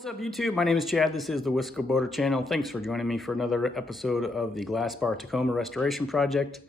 What's up YouTube? My name is Chad. This is the Wisco Boater channel. Thanks for joining me for another episode of the Glasspar Tacoma restoration project.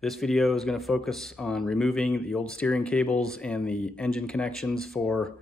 This video is going to focus on removing the old steering cables and the engine connections for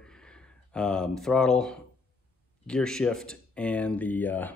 throttle, gear shift, and the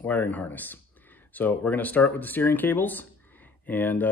wiring harness. So we're going to start with the steering cables, and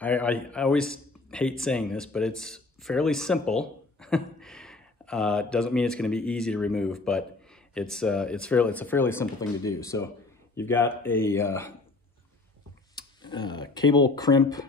I always hate saying this, but it's fairly simple. Doesn't mean it's going to be easy to remove, but it's a fairly simple thing to do. So you've got a cable crimp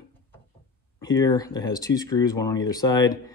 here that has two screws, one on either side.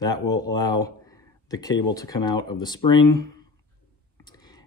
That will allow the cable to come out of the spring,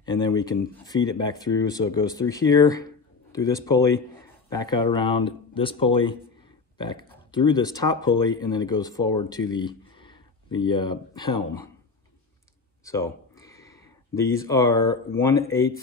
and then we can feed it back through. So it goes through here, through this pulley, back out around this pulley, back through this top pulley, and then it goes forward to the helm. So these are 1/8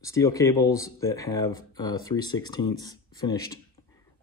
steel cables that have 3/16 finished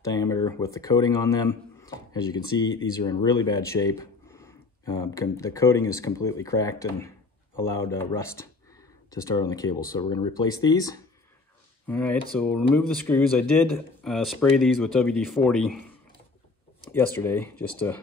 diameter with the coating on them. As you can see, these are in really bad shape. The coating is completely cracked and allowed rust to start on the cable. So we're going to replace these. All right, so we'll remove the screws. I did spray these with WD-40 yesterday just to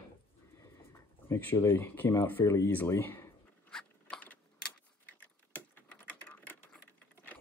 make sure they came out fairly easily.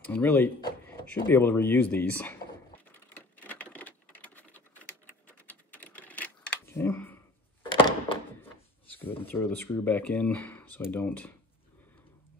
And really should be able to reuse these. Okay. Let's go ahead and throw the screw back in so I don't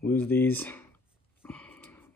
lose these.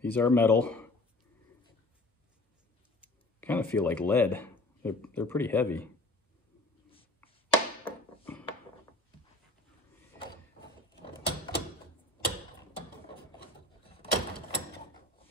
These are metal. Kind of feel like lead. They're pretty heavy.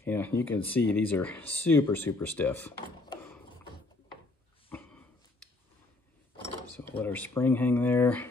Yeah, you can see these are super stiff. So let our spring hang there.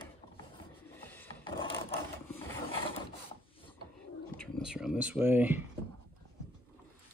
Turn this around this way.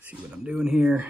See what I'm doing here.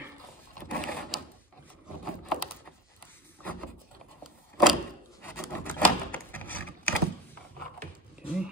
Okay.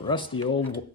Rusty old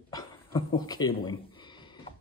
cabling.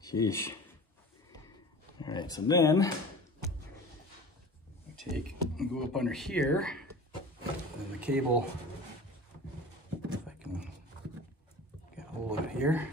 Sheesh. All right, so then we take and go up under here, and the cable, if I can get a hold of it here.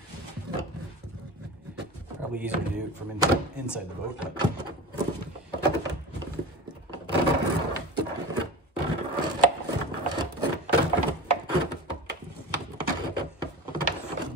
Probably easier to do it from inside the boat, but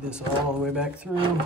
this all the way back through.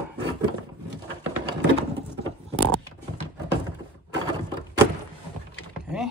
Okay,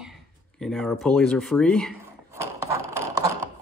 now our pulleys are free,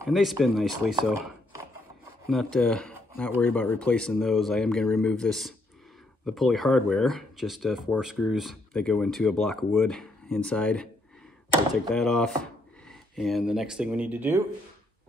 and they spin nicely, so not worried about replacing those. I am going to remove the pulley hardware, just 4 screws that go into a block of wood inside. So I'll take that off, and the next thing we need to do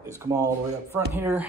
is come all the way up front here.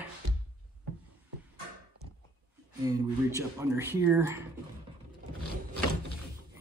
And we reach up under here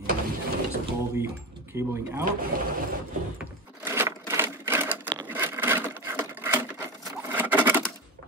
and just pull the cabling out.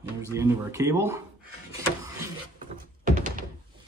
There's the end of our cable.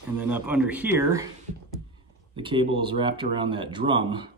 And then up under here, the cable is wrapped around that drum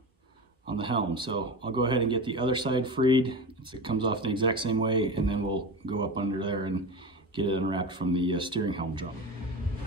on the helm. So I'll go ahead and get the other side freed. It comes off the exact same way, and then we'll go up under there and get it unwrapped from the steering helm drum.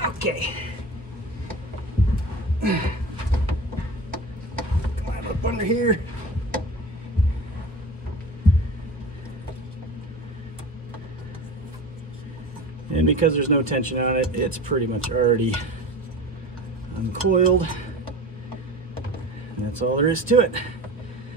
Okay. Come on up under here. And because there's no tension on it, it's pretty much already uncoiled. And that's all there is to it.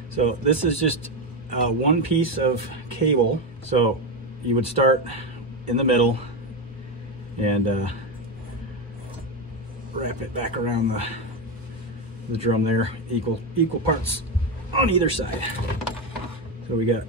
So this is just one piece of cable. So you would start in the middle and wrap it back around the drum there, equal parts on either side. So we got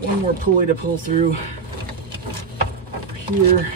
one more pulley to pull through here.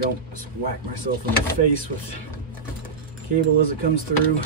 I don't just whack myself in the face with cable as it comes through.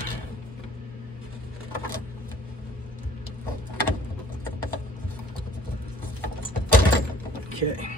Okay.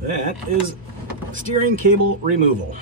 That is steering cable removal.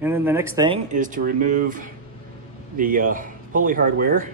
And then the next thing is to remove the pulley hardware.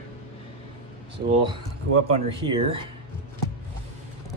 So we'll go up under here,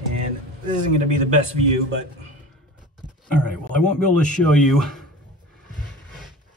and this isn't going to be the best view, but all right, well, I won't be able to show you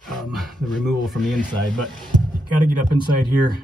the removal from the inside, but you got to get up inside here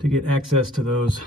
to get access to those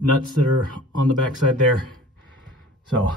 nuts that are on the back side there. So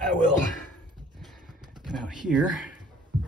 I will come out here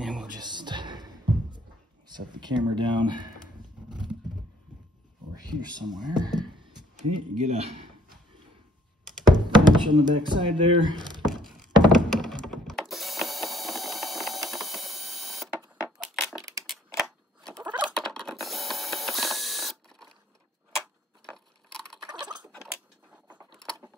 and we'll just set the camera down over here somewhere. Okay, you get a wrench on the back side there.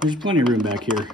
There's plenty of room back here.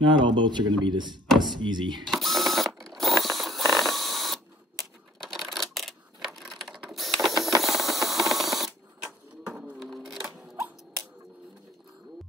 Not all boats are going to be this easy.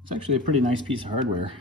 It's actually a pretty nice piece of hardware.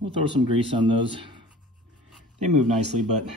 We'll throw some grease on those. They move nicely, but we'll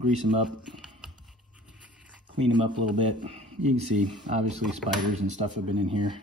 grease them up, clean them up a little bit. You can see, obviously, spiders and stuff have been in here.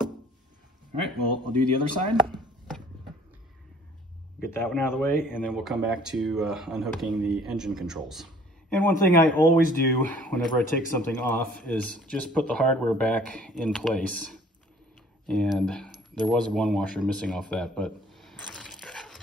All right, well, I'll do the other side. Get that one out of the way, and then we'll come back to unhooking the engine controls. And one thing I always do whenever I take something off is just put the hardware back in place. And there was one washer missing off that, but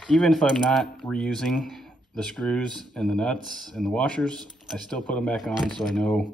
even if I'm not reusing the screws and the nuts and the washers, I still put them back on so I know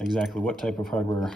exactly what type of hardware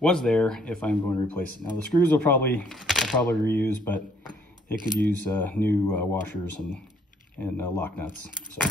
was there if I'm going to replace it. Now the screws I'll probably reuse, but it could use new washers and lock nuts. So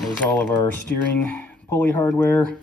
there's all of our steering pulley hardware.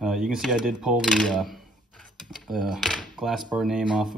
You can see I did pull the Glasspar name off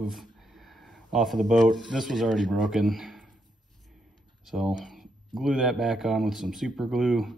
of the boat. This was already broken, so glue that back on with some super glue,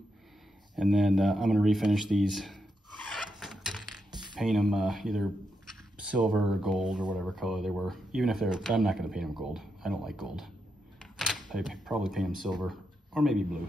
and then I'm going to refinish these, paint them either silver or gold or whatever color they were. Even if I'm not going to paint them gold. I don't like gold. I probably paint them silver or maybe blue.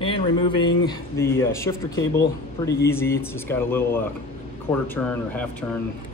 And removing the shifter cable, pretty easy. It's just got a little quarter turn or half turn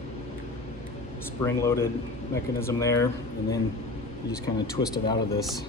spring loaded mechanism there, and then you just kind of twist it out of this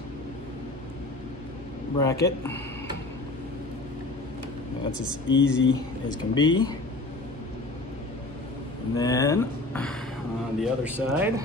bracket. That's as easy as can be. And then on the other side,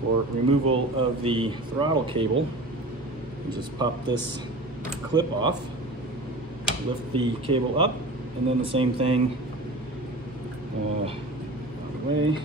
for removal of the throttle cable, you just pop this clip off, lift the cable up, and then the same thing out of the way,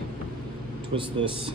twist this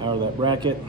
out of that bracket.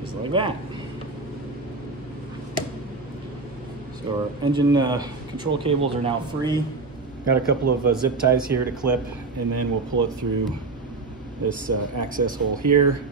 Just like that. So our engine control cables are now free. Got a couple of zip ties here to clip, and then we'll pull it through this access hole here,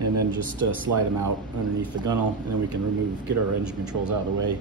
and then just slide them out underneath the gunnel, and then we can get our engine controls out of the way.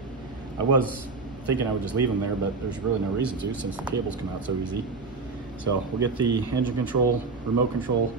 I was thinking I would just leave them there, but there's really no reason to since the cables come out so easy. So we'll get the engine control, remote control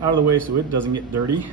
out of the way so it doesn't get dirty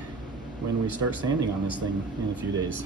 when we start sanding on this thing in a few days.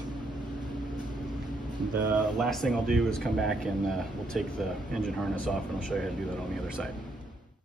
The last thing I'll do is come back and we'll take the engine harness off, and I'll show you how to do that on the other side.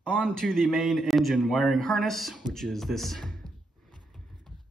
On to the main engine wiring harness, which is this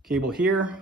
cable here.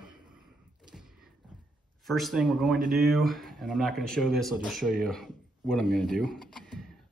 First thing we're going to do, and I'm not going to show this, I'll just show you what I'm going to do.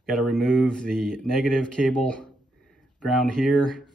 Got to remove the negative cable ground here,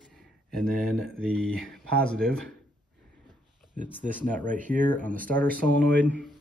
and then the positive. It's this nut right here on the starter solenoid.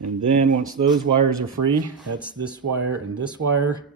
And then once those wires are free, that's this wire and this wire,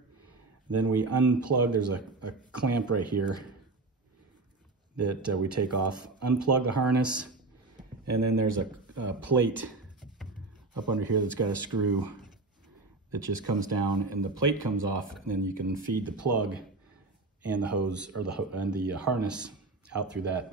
then we unplug, there's a clamp right here, that we take off, unplug the harness, and then there's a plate up under here that's got a screw that just comes down, and the plate comes off, and then you can feed the plug and the hose or the harness out through that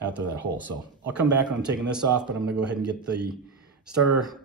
hole. So I'll come back when I'm taking this off, but I'm gonna go ahead and get the starter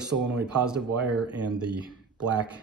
solenoid positive wire and the black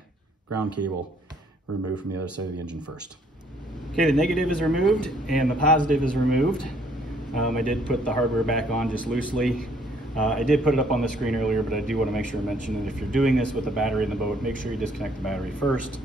ground cable removed from the other side of the engine first. Okay, the negative is removed and the positive is removed. I did put the hardware back on just loosely. I did put it up on the screen earlier, but I do want to make sure to mention that if you're doing this with a battery in the boat, make sure you disconnect the battery first.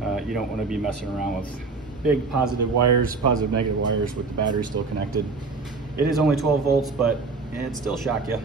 You don't want to be messing around with big positive negative wires with the battery still connected. It is only 12 volts, but it'd still shock you.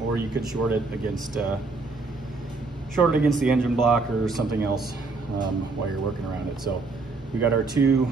Or you could short it against the engine block or something else while you're working around it. So we got our 2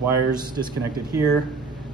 wires disconnected here.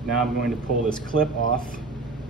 Now I'm going to pull this clip off,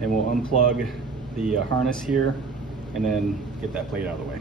and we'll unplug the harness here and then get that plate out of the way.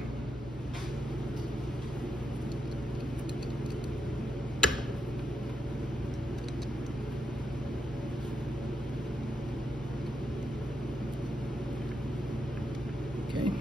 Okay.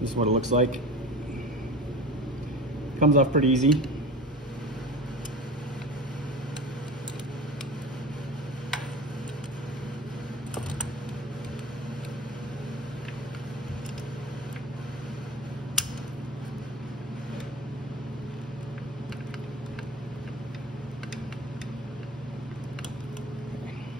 This is what it looks like. Comes off pretty easy.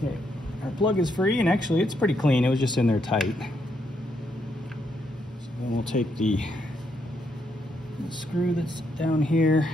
Okay, our plug is free, and actually it's pretty clean. It was just in there tight. So then we'll take the screw that's down here.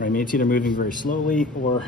Right, it's either moving very slowly or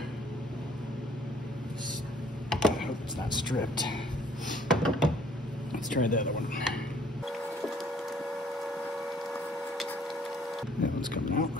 I hope it's not stripped. Let's try the other one. That one's coming out.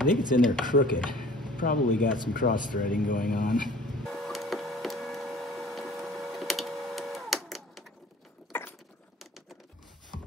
I think it's in there crooked. Probably got some cross threading going on.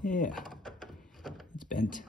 Yeah, it's bent.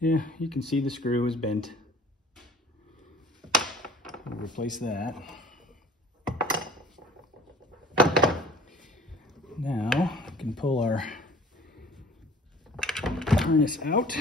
Yeah, you can see the screw is bent. We'll replace that. Now we can pull our harness out.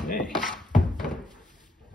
Okay,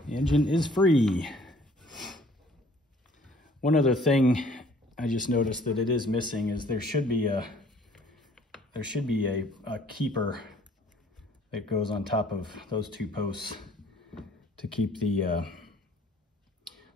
the engine is free. One other thing I just noticed that it is missing is there should be a keeper that goes on top of those 2 posts to keep the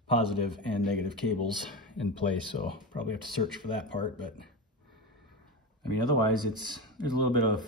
positive and negative cables in place. So probably have to search for that part, but I mean, otherwise there's a little bit of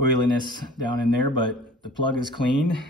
oiliness down in there, but the plug is clean.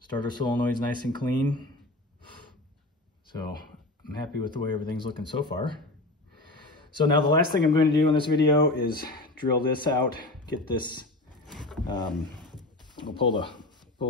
Starter solenoid's nice and clean. So I'm happy with the way everything's looking so far. So now the last thing I'm going to do in this video is drill this out, get this, we'll pull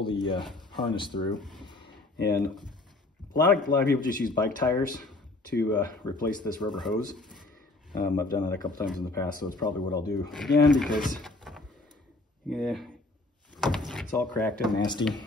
the harness through. And a lot of people just use bike tires to replace this rubber hose. I've done it a couple times in the past, so it's probably what I'll do again because, yeah, it's all cracked and nasty.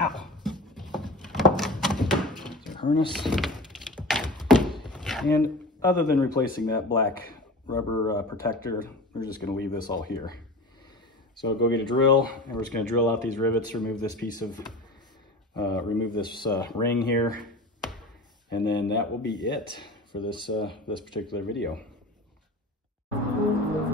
Ow. There's our harness. And other than replacing that black rubber protector, we're just gonna leave this all here. So I'll go get a drill, and we're just gonna drill out these rivets, remove this piece of, ring here, and then that will be it for this particular video.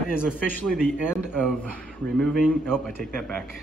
that is officially the end of removing, oh, I take that back.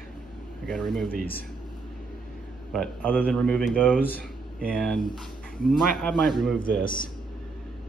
I gotta remove these. But other than removing those, and I might remove this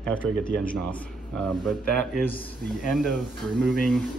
after I get the engine off. But that is the end of removing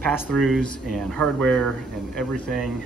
pass-throughs and hardware and everything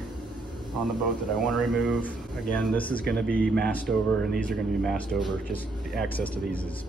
on the boat that I want to remove. Again, this is going to be masked over, and these are going to be masked over. Just the access to these is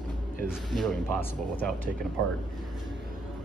nearly impossible without taking apart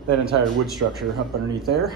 that entire wood structure up underneath there.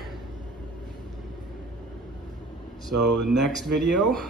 So the next video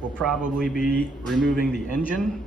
will probably be removing the engine.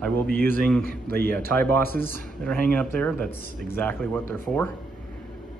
I will be using the tie bosses that are hanging up there. That's exactly what they're for.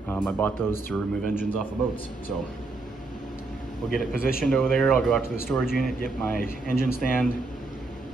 I bought those to remove engines off of boats. So we'll get it positioned over there. I'll go out to the storage unit, get my engine stand,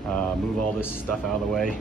move all this stuff out of the way,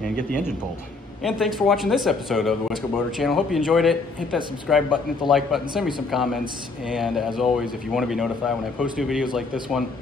and get the engine pulled. And thanks for watching this episode of the West Coast Boater channel. Hope you enjoyed it. Hit that subscribe button, hit the like button, send me some comments. And as always, if you want to be notified when I post new videos like this one,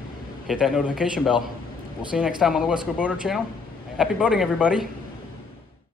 hit that notification bell. We'll see you next time on the West Coast Boater channel. Happy boating, everybody.